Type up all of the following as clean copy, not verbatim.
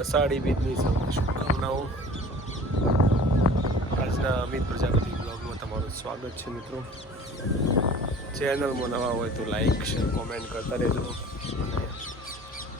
અષાઢી બીજની સૌને શુભકામનાઓ. આજના અમિત પ્રજાપતિ બ્લોગમાં તમારું સ્વાગત છે મિત્રો. ચેનલમાં નવા હોય તો લાઈક શેર કોમેન્ટ કરતા રહેજો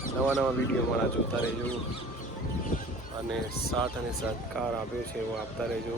અને નવા વિડીયો મારા જોતા રહેજો અને સાથ અને સહકાર આપ્યો છે એવો આપતા રહેજો.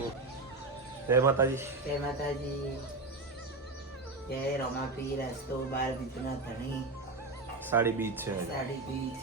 જય માતાજી. જય માતાજી. જય રમાપીર. આજ તો 12 બીજના ધણી સાડી બીજ છે. સાડી બીજ.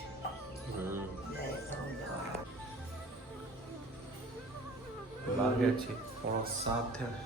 લાગે છે 7:30 થયા.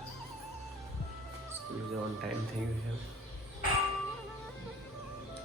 સ્કૂલ જવાનો ટાઈમ થઈ ગયો છે.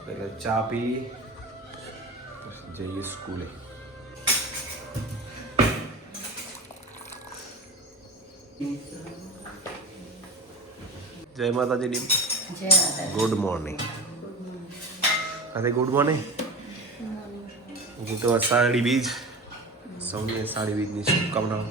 પહેલા ચા પી પછી જઈએ સ્કૂલે. જય માતાજી ડીમ. જય માતાજી. Good morning. આજે ગુડ મોર્નિંગ. હું તો સાડી બીજ સૌને સાડી બીજની શુભકામનાઓ.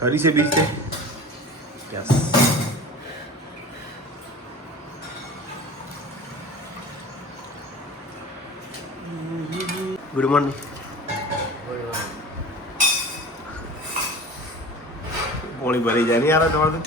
કરી છે બીજ તે યસ. Good morning. પોણી ભરી જાય નહીં યાર તમારે તો.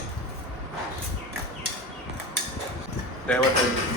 જય માતાજી.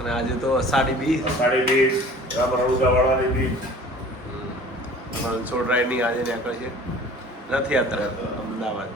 અને આજે તો અષાઢી બીજ. રણછોડ રાયની આજે નીકળે છે રથયાત્રા અમદાવાદ.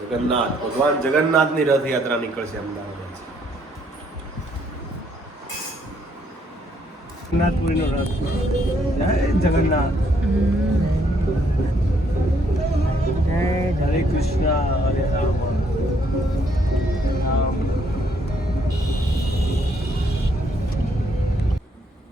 જગન્નાથ ભગવાન જગન્નાથની રથયાત્રા નીકળશે અમદાવાદ. જગન્નાથપુરીનો રથ. જય જગન્નાથ. હરે કૃષ્ણ હરે રામ રામ.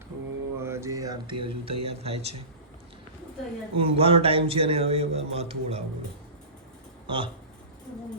તો આજે આરતી હજુ તૈયાર થાય છે. ઊંઘવાનો ટાઈમ છે અને હવે માથું ઓળાવું. હા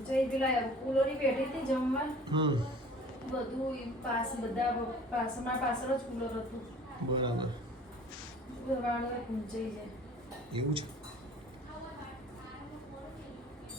જઈ પેલા કુલોની બેઠી હતી જમવા. બધું બધા પાસમાં પાછળ જ કુલર હતું. બરાબર. વાળો ઊંચાઈ જાય એવું છે.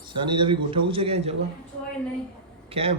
શનિ રવિ ગોઠવવું છે ક્યાંય જવા? જોઈ નહીં. કેમ?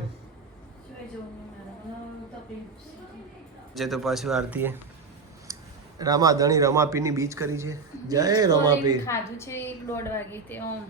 જોઈ જવું તકલીફ. જે તો પાછું આરતીએ રામાધણી રમાપીની બીજ કરી છે. જય રમાપી. ખાધું છે 1:30 વાગે તે ઓમ.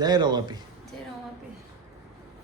જય રમાપી. જય રમાપી.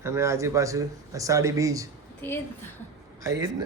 અને આજે પાછું અષાઢી બીજ. તે આ એ જ ને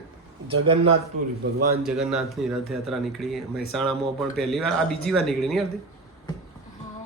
જગન્નાથપુરી ભગવાન જગન્નાથની રથયાત્રા નીકળી મહેસાણામાં પણ પહેલી વાર. આ બીજી વાર નીકળી નહીં આરતી?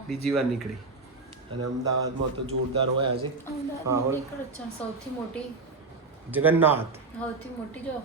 બીજી વાર નીકળી. અને અમદાવાદમાં તો જોરદાર હોય આજે માહોલ. સૌથી મોટી જગન્નાથ સૌથી મોટી જો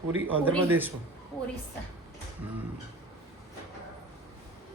પૂરી આંધ્રપ્રદેશમાં. ઓરિસ્સા.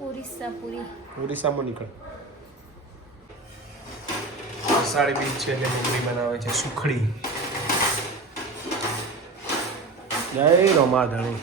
ઓરિસ્સા પૂરી ઓરિસ્સામાં નીકળ. અષાઢી બીજ છે એટલે મમ્મી બનાવે છે સુખડી. જય રમાધણી.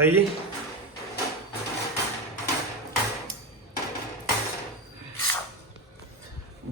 થઈ ગઈ.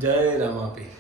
જય રમાપી.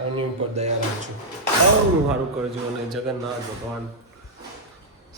આની ઉપર દયા રાખજો. સૌનું સારું કરજો અને જગન્નાથ ભગવાન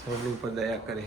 સૌની ઉપર દયા કરે.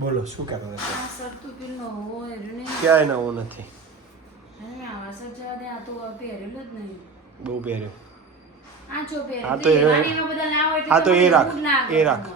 બોલો શું કહેતો નથી? આ સરતું પેલું નવો હેર્યું નહીં. ક્યાંય નવો નથી. આવા સર જવા દે. આ તો પહેરેલું જ નહીં. બહુ પહેર્યો. આ જો પહેરેલું. હા તો એ બધા ના હોય હા તો એ રાખ. એ રાખ.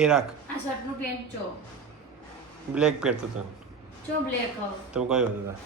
એ રાખ. આ શર્ટનું પેન્ટ જો બ્લેક પહેરતો હતો. જો બ્લેક હવે તો કયો હતો તાર?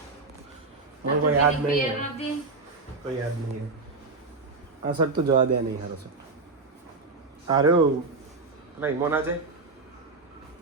મને કોઈ યાદ નહીં. કોઈ યાદ નહીં. આ શર્ટ તો જવા દે નહીં. સારો સર સારું નહીં મોના છે.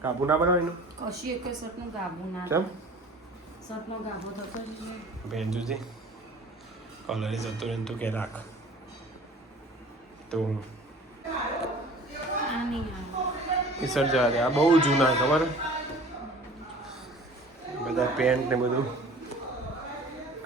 કાબુ ના બનાવ એનું. કશી એક શર્ટનું ગાભું ના. કેમ? શર્ટનો ગાભો થતો જ છે. બેન જોજે કલર જતો રહે તો કે રાખ. તો આ નહીં આવે. એ શર્ટ જવા દે. આ બહુ જૂના ખબર બધા પેન્ટ ને બધું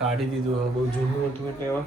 કાઢી દીધું. હવે બહુ જૂનું હતું એટલે હવે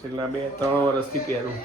છેલ્લા 2-3 વર્ષથી પહેરું.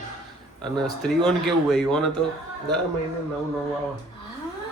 અને સ્ત્રીઓને કેવું હોય એઓને તો દર મહિને નવું આવે.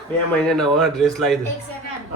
2 મહિને નવો ડ્રેસ લાવી દે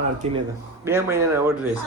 આરતીને તો. 2 મહિને નવો ડ્રેસ.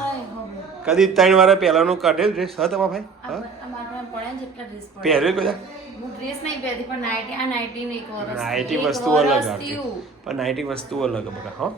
કદી 3 વાર પહેલાનો કાઢેલ ડ્રેસ હા તમારા ભાઈ હા અમારા પડે ને જેટલા ડ્રેસ પડે પહેર્યો કદા હું ડ્રેસ નહીં પહેરતી પણ નાઇટી આ નાઇટી ને એક વર્ષ નાઇટી વસ્તુ અલગ આવતી પણ નાઇટી વસ્તુ અલગ બકા હા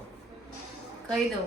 કહી દઉં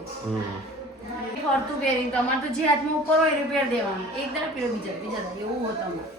ફરતું પહેરી તમારે તો જે હાથમાં ઉપર હોય એ પહેર દેવાનું એક દાડા પેલો બીજા એવું હોત અમારે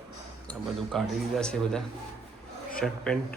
આ બધું કાઢી દીધા છે બધા શર્ટ પેન્ટ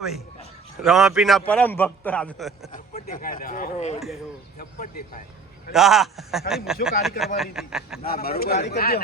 ભાઈ રમાપીના પરમ ભક્ત હા ખાલી મૂછો કાળી કરવાની હતી. ના બરોબર કાળી કરજો.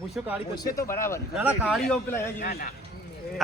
મૂછો કાળી કરશે તો બરાબર. ના ના કાળી હો પેલા એ જેવી.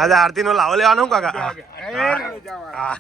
આજે આરતી નો લાવો લેવાનો કાકા હા.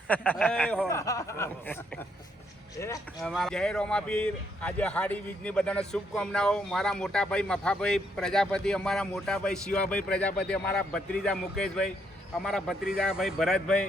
જય રોમાપીર આજે હાડી બીજની બધાને શુભકામનાઓ. મારા મોટા ભાઈ મફાભાઈ પ્રજાપતિ, અમારા મોટા ભાઈ શિવાભાઈ પ્રજાપતિ, અમારા ભત્રીજા મુકેશભાઈ, અમારા ભત્રીજા ભાઈ ભરતભાઈ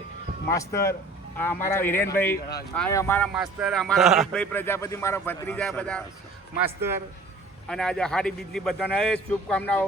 માસ્તર, આ અમારા હિરેનભાઈ, આ અમારા માસ્તર, અમારા અમિતભાઈ પ્રજાપતિ, મારા ભત્રીજા બધા માસ્તર. અને આજે હાડી બીજની બધાને શુભકામનાઓ.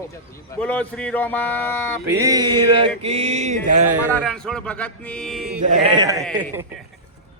બોલો શ્રી રોમા પીર કી જય. અમારા રણછોડ ભગતની જય.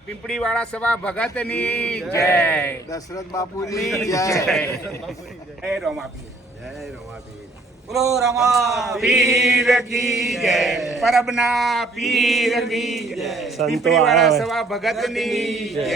पिंपड़ी वाला सभा भगतनी जय, દશરથ બાપુની जय जय रोमापीर, बोलो रोमापीर की जय, परबना पीर की जय, पिंपड़ी वाला सभा भगतनी जय,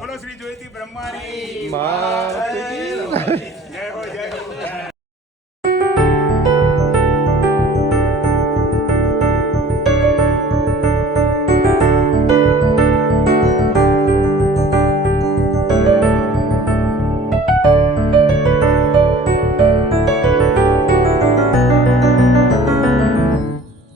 बोलो श्री ज्योति ब्रह्मानी जय हो जय हो.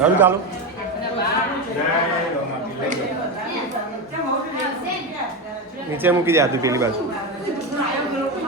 ચાલુ ચાલુ નીચે મૂકી દે આથી પેલી બાજુ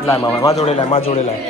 લાય મામા માં જોડે લાય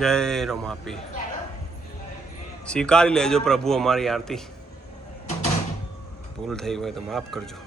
જય રમાપી. સ્વીકારી લેજો પ્રભુ અમારી આરતી. ભૂલ થઈ હોય તો માફ કરજો.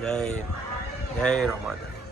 જય જય રમાધણી.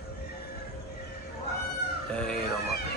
જય રમાપી.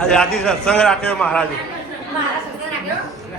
આજે રાતી સત્સંગ રાખ્યો મહારાજે.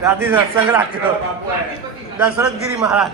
રાતી સત્સંગ રાખ્યો દશરથગીરી મહારાજ.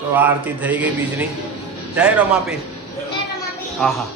તો આરતી થઈ ગઈ બીજની. જય રમાપીર. હા હા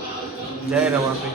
જય રમાપીર.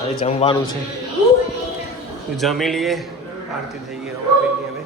હવે જમવાનું છે તો જમી લઈએ. આરતી થઈ ગઈ રમાપીરની. હવે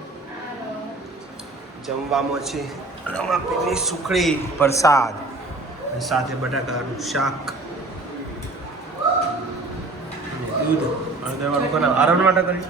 જમવામાં છે રમાપીરની સુખડી પ્રસાદ સાથે બટાકાનું શાક દૂધ. અડધરવાળું કોના આરણ માટે કરી.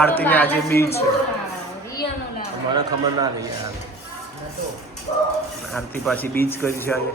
આરતીને આજે બીજ છે. મને ખબર ના રહી યાર. આરતી પાછી બીજ કરી છે આજે.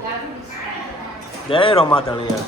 જય રમાધણી. યાર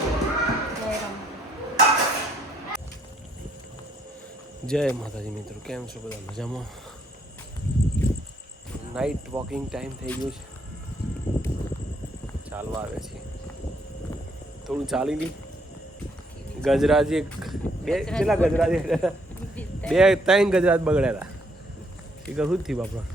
જય માતાજી મિત્રો, કેમ છો બધા? મજામાં? નાઇટ વોકિંગ ટાઈમ થઈ ગયો છે. ચાલવા આવે છે. થોડું ચાલી લી. ગજરાજ એક બે કેટલા ગજરાજ? 2-3 ગજરાજ બગડ્યા હતા. એ કશું જ થયું બાપા.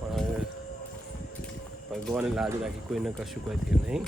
પણ ભગવાને લાજ રાખી, કોઈને કશું કોઈ થયું નહીં.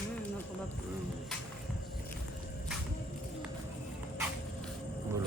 બોલો.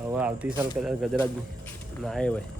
હવે આવતી સાલ કદાચ ગજરાજ ના આવે ભાઈ.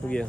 શું કહે?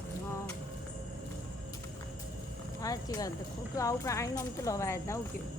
સાચી વાત. ખોટું આવું પ્રાણીનું આમ તો લવાય જ ના. આવું કેવું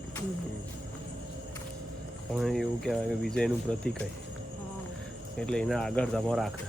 પણ એવું કહેવાય કે વિજયનું પ્રતિક હોય એટલે એના આગળ તમે રાખે.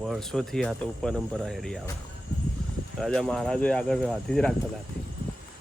વર્ષોથી આ તો પરંપરા હેડી આવે. રાજા મહારાજોએ આગળ હાથી જ રાખતા હતા.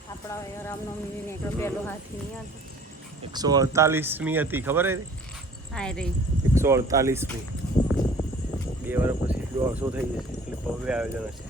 આપણા રામનવમી નીકળો પહેલો હાથી નહીં હતો. 148મી હતી ખબર હતી? હા રહી 148મી. 2 વર્ષ પછી 150 થઈ જશે એટલે ભવ્ય આયોજન હશે.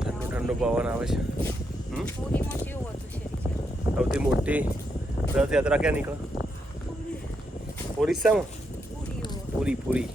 ઠંડો ઠંડો પવન આવે છે. પૂરીમાં કેવું હતું છે? સૌથી મોટી રથયાત્રા ક્યાં નીકળે? ઓરિસ્સામાં. પૂરી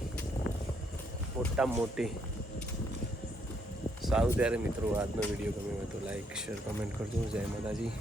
મોટામાં મોટી. સારું ત્યારે મિત્રો, આજનો વિડીયો ગમે હોય તો લાઈક શેર કમેન્ટ કરજો. જય માતાજી.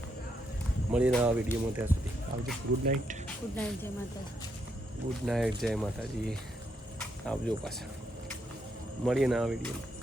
મળીએ નવા વિડીયોમાં. ત્યાં સુધી આવજો. Good night. Good night. જય માતાજી. Good night. જય માતાજી. આવજો પાછા. મળીએ નવા વિડીયોમાં.